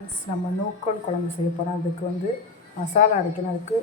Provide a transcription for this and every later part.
நம்ம நூக்கோல் குழம்பு செய்ய போகிறோம். அதுக்கு மசாலா அரைக்கணும். அதுக்கு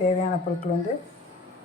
தேவையான பொருட்கள்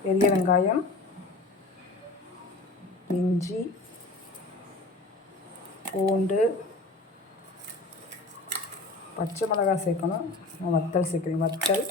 பெரிய வெங்காயம், இஞ்சி, பூண்டு, பச்சை மிளகாய் சேர்க்கணும். வத்தல் சேர்க்குறேன். வத்தல்,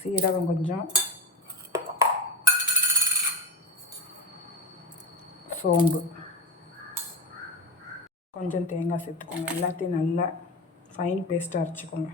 சீரகம் கொஞ்சம், சோம்பு கொஞ்சம், தேங்காய் சேர்த்துக்கோங்க. எல்லாத்தையும் நல்லா ஃபைன் பேஸ்ட்டாக அரைச்சிக்கோங்க.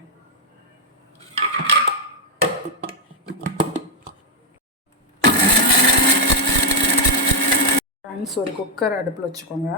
ஒரு குக்கர் அடுப்பில் வச்சுக்கோங்க.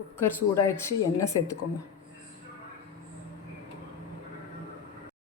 குக்கர் சூடாயிடுச்சு. எண்ணெய் சேர்த்துக்கோங்க.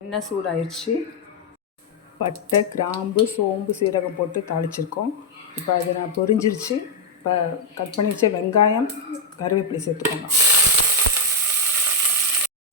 எண்ணெய் சூடாயிடுச்சு. பட்டை, கிராம்பு, சோம்பு, சீரகம் போட்டு தாளிச்சிருக்கோம். இப்போ அது நான் பொரிஞ்சிருச்சு. இப்போ கட் பண்ணி வச்ச வெங்காயம், கருவேப்பிலை சேர்த்துக்கோங்க.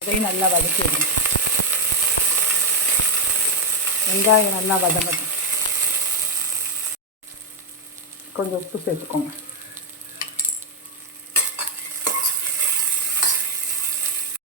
இதையும் நல்லா வதக்கிடுங்க. வெங்காயம் நல்லா வதங்கட்டும். கொஞ்சம் உப்பு சேர்த்துக்கோங்க.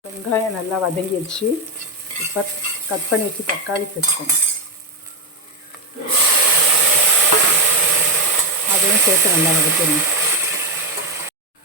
வெங்காயம் நல்லா வதங்கிடுச்சு. இப்போ கட் பண்ணி வச்சு தக்காளி சேர்த்துக்கோங்க. அதையும் சேர்த்து நல்லா வதக்கிடுங்க.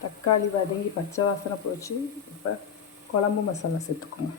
தக்காளி வதங்கி பச்சை வாசனை போச்சு. இப்போ குழம்பு மசாலா சேர்த்துக்கோங்க.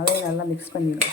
அதையும் நல்லா மிக்ஸ் பண்ணிடுங்க.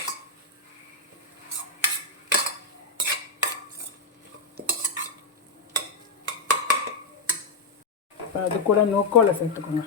இப்போ அது கூட நூக்கோலை சேர்த்துக்கோங்க.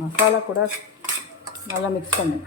மசாலா கூட நல்லா மிக்ஸ் பண்ணுங்க.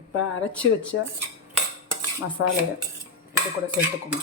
இப்போ அரைச்சி வச்ச மசாலையை இது கூட சேர்த்துக்கோங்க.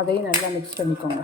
அதையும் நல்லா மிக்ஸ் பண்ணிக்கோங்க.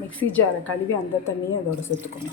மிக்ஸி ஜாரை கழுவி அந்த தண்ணியை அதோட சேர்த்துக்கோங்க.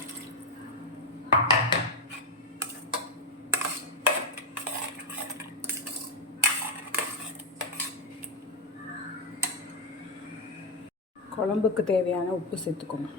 குழம்புக்கு தேவையான உப்பு சேர்த்துக்கோங்க.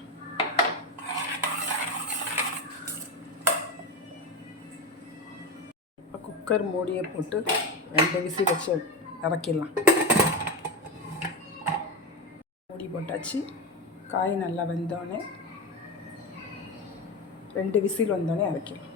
குக்கர் மூடியை போட்டு 2 விசில் வச்சு இறக்கிடலாம். மூடி போட்டாச்சு. காய் நல்லா வெந்தோடனே 2 விசில் வந்தோடனே இறக்கிடலாம்.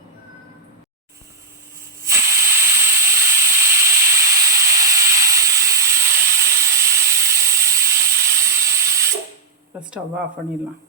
இப்போ ஸ்டவ் ஆஃப் பண்ணிடலாம்.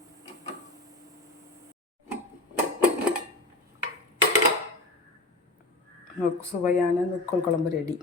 சுவையான நூக்கோல் குழம்பு ரெடி.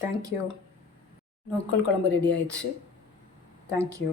தேங்க்யூ. நூக்கோல் குழம்பு ரெடி ஆயிடுச்சு. தேங்க்யூ.